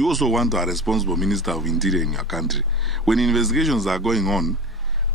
you also want a responsible Minister of Interior in your country. When investigations are going on,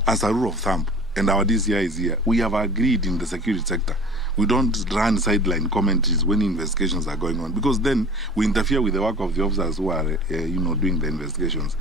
as a rule of thumb, and our DCI is here, we have agreed in the security sector. We don't run sideline commentaries when investigations are going on, because then we interfere with the work of the officers who are, doing the investigations.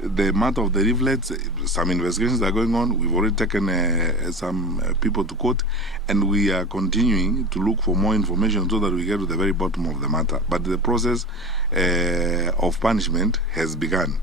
The matter of the leaflets, some investigations are going on. We've already taken some people to court, and we are continuing to look for more information so that we get to the very bottom of the matter. But the process of punishment has begun.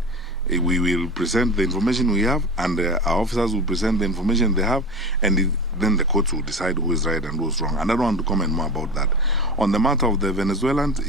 We will present the information we have, and our officers will present the information they have, and then the courts will decide who is right and who is wrong. And I don't want to comment more about that. On the matter of the Venezuelans,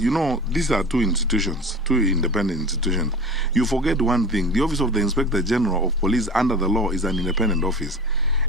these are two independent institutions. You forget one thing: the Office of the Inspector General of Police under the law is an independent office,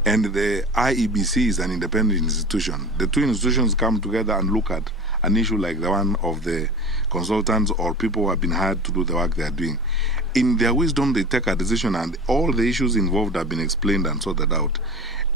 and the IEBC is an independent institution. The two institutions come together and look at an issue like the one of the consultants or people who have been hired to do the work they are doing. In their wisdom, they take a decision, and all the issues involved have been explained and sorted out.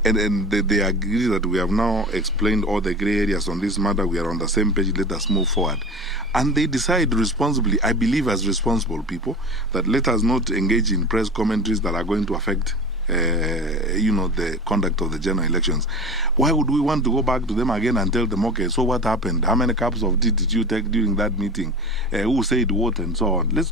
And they agree that we have now explained all the gray areas on this matter. We are on the same page. Let us move forward. And they decide responsibly, I believe as responsible people, that let us not engage in press commentaries that are going to affect the conduct of the general elections. Why would we want to go back to them again and tell them, okay, so what happened? How many cups of tea did you take during that meeting? Who said what, and so on? Let's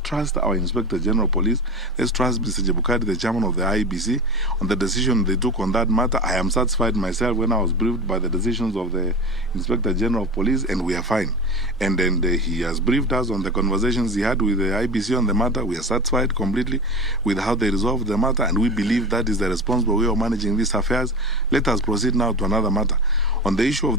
trust our Inspector General of Police. Let's trust Mr. Jebukati, the chairman of the IEBC, on the decision they took on that matter. I am satisfied myself when I was briefed by the decisions of the Inspector General of Police, and we are fine. And then he has briefed us on the conversations he had with the IEBC on the matter. We are satisfied completely with how they resolved the matter, and we believe that is the responsible way of managing these affairs. Let us proceed now to another matter. On the issue of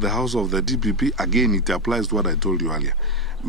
the house of the DPP, again, it applies to what I told you earlier.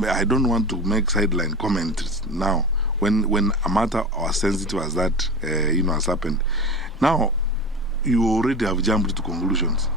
I don't want to make sideline comments now when a matter as sensitive as that has happened. Now, you already have jumped to conclusions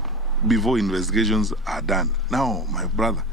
before investigations are done. Now, my brother,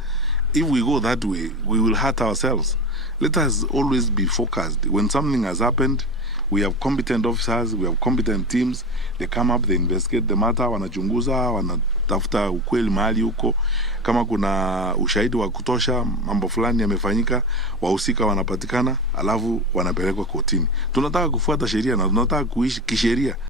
if we go that way, we will hurt ourselves. Let us always be focused. When something has happened, we have competent officers, we have competent teams. They come up, they investigate the matter, wanachunguza, wanatafuta ukweli mahali huko. Kama kuna ushahidi wa kutosha, mambo fulani yamefanyika, wahusika wanapatikana, alafu wanapelekwa kotini. Tunataka kufuata sheria na tunataka kuishi kisheria.